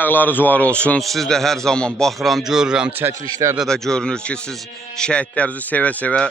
Ayaqlarınız var olsun. Siz də hər zaman baxıram, görürəm, çəkilişlərdə də görünür ki, siz şəhidlərinizi sevə-sevə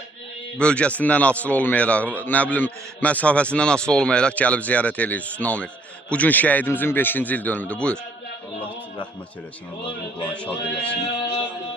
bölgəsindən asılı olmayaraq, nə bilim, məsafəsindən asılı olmayaraq gəlib ziyarət edirsiniz. Namik. Bu gün şəhidimizin 5-ci il dönümüdür. Buyur. Allah rəhmət eləsin, Allah ruhlarını şad eləsin.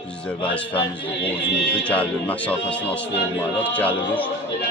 Biz də vəzifəmizdir, borcumuzdur, gəlirik, məsafəsindən asılı olmayaraq gəlirik,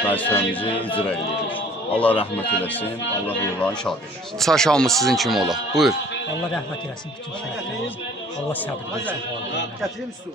vəzifəmizi icra edirik. Allah rəhmət eləsin, Allah ruhlarını şad eləsin. Çaşalımız sizin kimi ola. Buyur. Allah rəhmət eləsin bütün şəhidlərimizə. Allah səbr versin.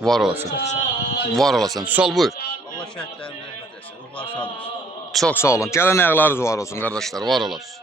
Var olasın. Var olasın. Sol buyur. Allah şəhidlərini rəhmət eləsin, ruhları şad olsun. Çox sağ olun. Gələn ayaqlarınız var olsun qardaşlar. Var olasın.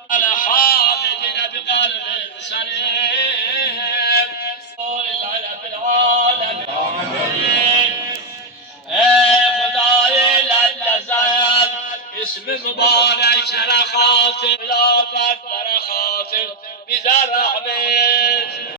İsmi mübareklere hatır, labetlere hatır, bize rahmet.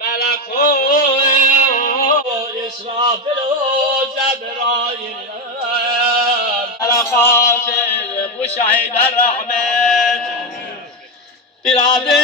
Melek-u İsrafil-u Cebrail, hatır, bu şehide rahmet. Bir adı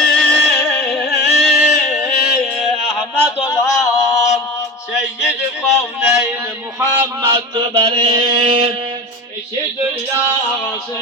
Ahmet olan Seyyid-i Kavneyn Muhammed benim. İki dünyası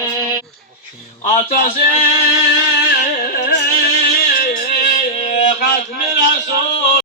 atası Hatmi Resul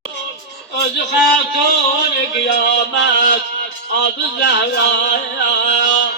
özü hatun kıyamet adı Zehra'ya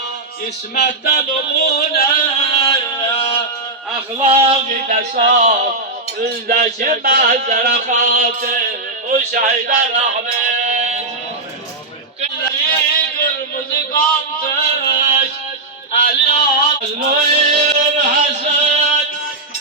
İsmet'ten umune ahlak-ı desat yüzdeki mezere hatır bu şehide rahmet günleri kırmızı kantır Nur Hasan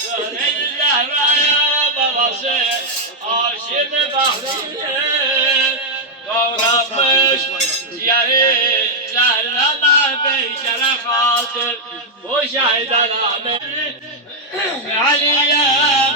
Gönül Zehra'ya babası Haşim-i Bahriye Kavramış ciğeri Zehra Mehbeykere hatır bu şehide rahmet Ali'ye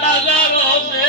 mezar olsun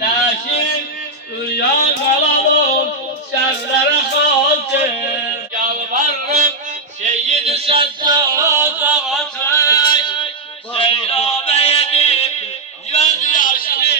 Lakin Üryan kalalım Şehirlere hatır Yalvarırım Seyyid-i Sezzad Ağatak Seyrame yedim Göz yaşlı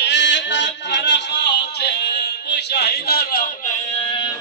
Mekbere hatır Bu şehide rahmet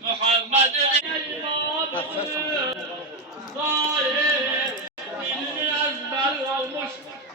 Muhammed'in Zahir Dilini ezber olmuş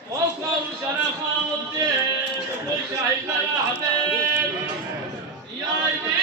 O kavuşana hatır Bu şehide rahmet Yaydı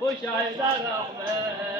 bu şehide rahmet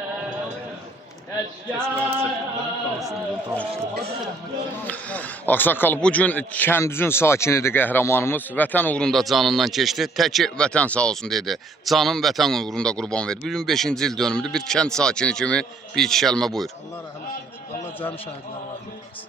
Aksaqqal, bu gün kəndimizin sakinidir qəhrəmanımız. Vətən uğrunda canından keçdi. Təki vətən sağ olsun dedi. Canım vətən uğrunda qurban verdi. Bugün 5-ci il dönümüdür. Bir kənd sakini kimi bir iki kəlmə buyur. Allah rəhmət eləsin. Allah cəmi şəhidlərə rəhmət eləsin.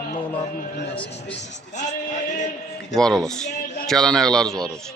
Allah onların dünyasını versin. Var olasın. Gələn ayaqlarınız var olsun.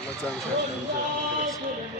Allah cəmi şəhidlərimizə rəhmət eləsin.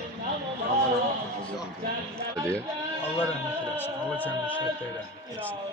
Allah rəhmət eləsin. Allah cəmi şəhidlərə rəhmət eləsin.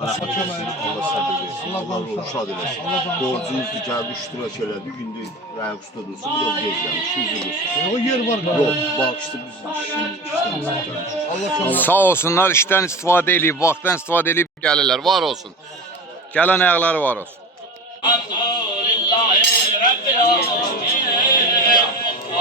Allah sabır versin, Allah ruhunu şad eləsin. Borcumuzdur, gəldi, iştirak elədi, gündür rəyaq usta dursun, biraz gezləmiş, üzülürsün. O yer var. Yox, baxışdı biz işdən istifadə. Sağ olsunlar, işdən istifadə edib, vaxtdan istifadə edib gəlirlər. Var olsun. Gələn ayaqları var olsun. Elhamdülillahi Rabbil alemin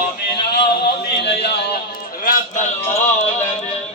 Amin amin ya Rabbel alemin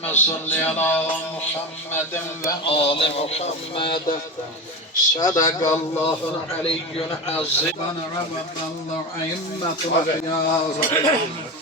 اللهم صل على محمد وآل محمد صدق الله العلي العظيم ورب الله أئمة الأخيار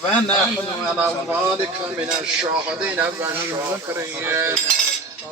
ونحن على ذلك من الشاهدين والشاكرين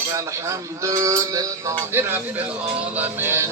والحمد لله رب العالمين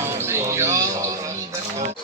آمين يا رب العالمين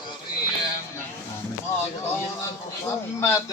خان محمد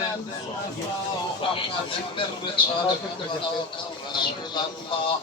أحد بالرجال بملاك رسول الله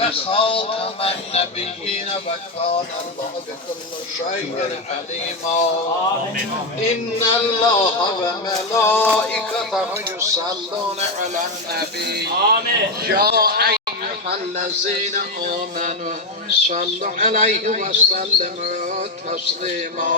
وخاتم النبيين وكان الله بكل شيء عليما إن الله وملائكته يصلون على النبي يا أيها الذين آمنوا صلوا عليه وسلموا تسليما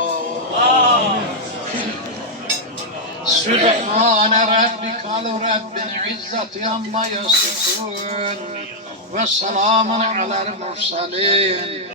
سبحان ربك رب العزة عما يصفون وسلام على المرسلين